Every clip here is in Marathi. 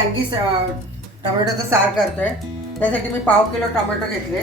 टँगी टोमॅटोचं सार करतोय. त्यासाठी मी 1/2 किलो टोमॅटो घेतले.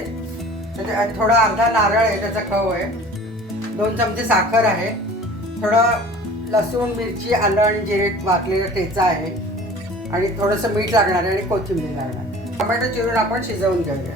त्याच्यात थोडा अर्धा नारळ आहे, त्याचा खव आहे, 2 चमचे साखर आहे, थोडं लसूण, मिरची, आलं आणि जिरे वाटलेला ठेचा आहे आणि थोडंसं मीठ लागणार आहे आणि कोथिंबीर लागणार. टोमॅटो चिरून आपण शिजवून घेऊया.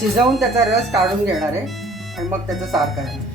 शिजवून त्याचा रस काढून घेणार आहे आणि मग त्याचं सार करणार.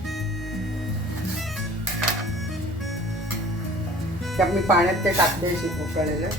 त्यात मी पाण्यात ते टाकते उकळलेलं,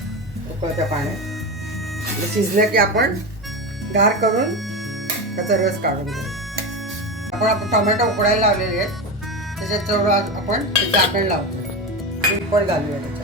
उकळत्या पाण्यात शिजलं की आपण गार करून त्याचा रस काढून घेऊ. आपण टोमॅटो उकडायला लावलेले आहेत, त्याच्यात थोडं आपण ते झाकण लावतो. मीठ पण घालूया त्याच्यात.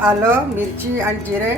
आलं, मिरची आणि जिरे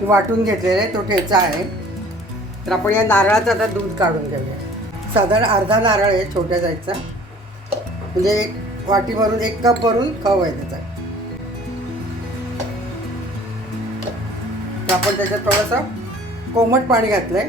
वाटून घेतलेले तो ठेचा आहे. तर आपण या नारळाचं आता दूध काढून घेऊया. साधारण अर्धा नारळ आहे छोट्या साईजचा, म्हणजे 1 वाटी भरून 1 कप भरून खव आहे त्याचा. तर आपण त्याच्यात थोडंसं कोमट पाणी घातलंय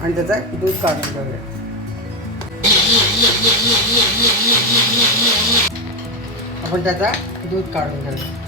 आणि त्याचं दूध काढून घेऊया. आपण त्याचा दूध काढून घेऊया.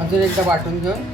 अजून एकदा वाटून घेऊन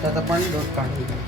त्याचं पण दूध काढून घेऊ.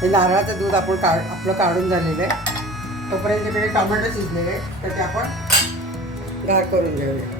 हे नारळाचं दूध आपण आपलं काढून झालेलं आहे. तोपर्यंत तिकडे टोमॅटो शिजलेले आहे, तर ते आपण गार करून घेऊया.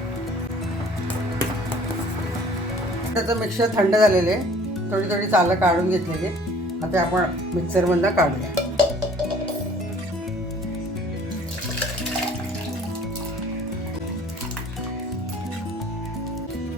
त्याचं मिक्सर थंड झालेलं आहे, थोडी थोडी सालं काढून घेतलेली. आता आपण मिक्सरमधनं काढूया.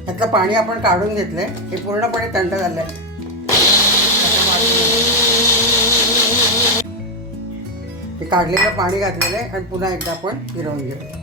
त्यातलं पाणी आपण काढून घेतलंय, हे पूर्णपणे थंड झालंय. हे काढलेलं पाणी घातलेलं आहे आणि पुन्हा एकदा आपण फिरवून घेऊया.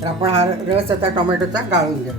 तर आपण हा रस आता टोमॅटोचा गाळून घेऊया.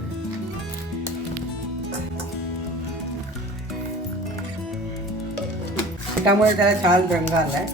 त्यामुळे त्याला छान रंग आलाय.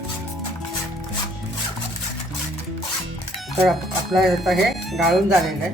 तर आपला आता हे गाळून झालेलं आहे.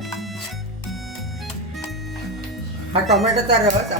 हा टोमॅटोचा रस,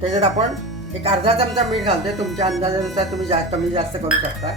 त्याच्यात आपण 1 अर्धा चमचा मीठ घालतोय. तुमच्या अंदाजानुसार तुम्ही कमी जास्त करू शकता.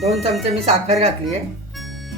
2 चमचे मी साखर घातली आहे,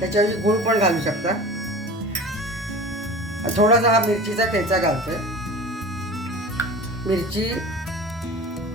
त्याच्याऐवजी गूळ पण घालू शकता. थोडासा हा मिरचीचा ठेचा घालतोय. मिरची,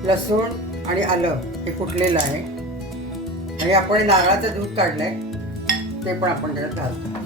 लसूण आणि आलं हे कुटलेलं आहे आणि आपण नारळाचं दूध काढलंय ते पण आपण त्याच्यात घालतो.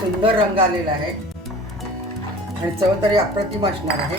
सुंदर रंग आलेला आहे आणि चव तरी अप्रतिम असणार आहे.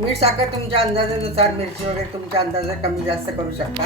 मीठ साखर तुमच्या अंदाजानुसार, मिरची वगैरे तुमच्या अंदाजात कमी जास्त करू शकता.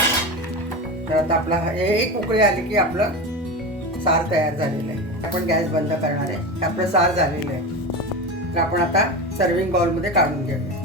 तर आता आपला हे 1 उकळी आली की आपलं सार तयार झालेलं आहे. आपण गॅस बंद करणार आहे. आपलं सार झालेलं आहे. तर आपण आता सर्विंग बाउलमध्ये काढून घेऊया.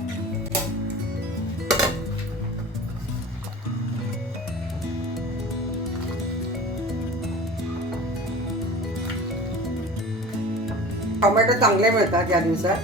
टोमॅटो चांगले मिळतात या दिवसात.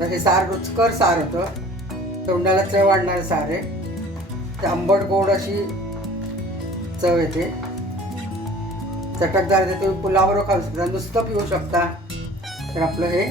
तर हे सार रुचकर सार होतं, तोंडाला चव वाढणारं सार आहे. ते आंबट गोड अशी चव येते, चटकदार येते. तुम्ही पुलावबरोबर खाऊ शकता, नुसतं पिऊ शकता. तर आपलं हे,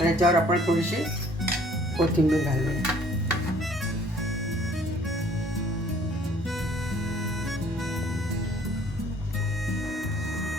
याच्यावर आपण थोडीशी कोथिंबीर घालूया.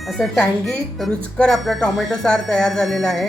असं टँगी रुचकर आपलं टोमॅटो सार तयार झालेलं आहे.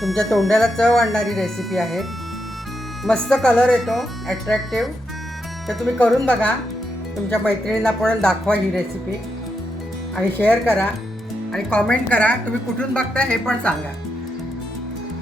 तुमच्या तोंडाला चव आणणारी रेसिपी आहे. मस्त कलर येतो, ॲट्रॅक्टिव्ह. तर तुम्ही करून बघा. तुमच्या मैत्रिणींना पण दाखवा ही रेसिपी आणि शेअर करा आणि कॉमेंट करा. तुम्ही कुठून बघता हे पण सांगा.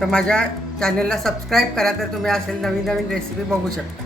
तर माझ्या चॅनलला सबस्क्राईब करा, तर तुम्ही असेल नवीन नवीन रेसिपी बघू शकता.